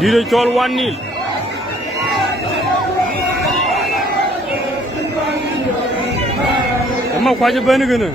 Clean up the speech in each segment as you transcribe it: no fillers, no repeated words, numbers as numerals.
Dire chol 1-0. Amma kwaje bani gane.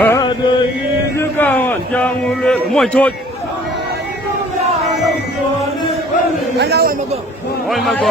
Ada yi kawan jamule moy choj. Oi mago.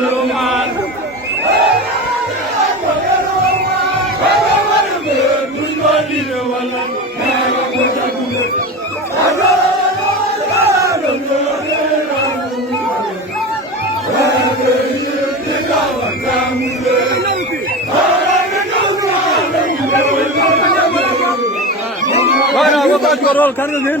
Mana wakat korol kan ngin.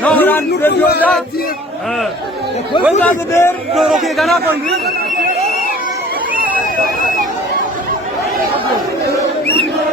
No ran radio da. Wala der doro ke kana kon.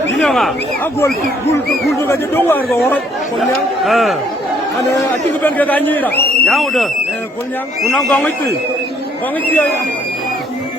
Gini nga, gol ga je do war go war kon yang. Ana ati ko ben ga ganyira. Yang udah. Kon yang kunang gong itu. Gong itu ya.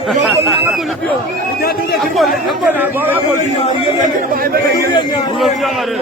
Gol yang tu lebio. Jadi dia gol gol dia. Gol yang ada.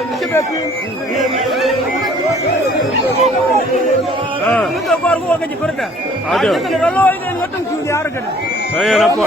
Itu gol gua ke Jakarta. Ada. Kita lalu ini ngatang tu dia argan. Ayo apa?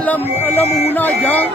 Alam munajang.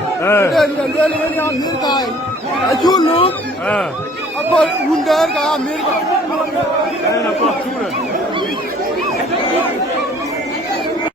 Dia dia yang mirkai. Ajulu. Apa undar ka mirkai. Ayo apa?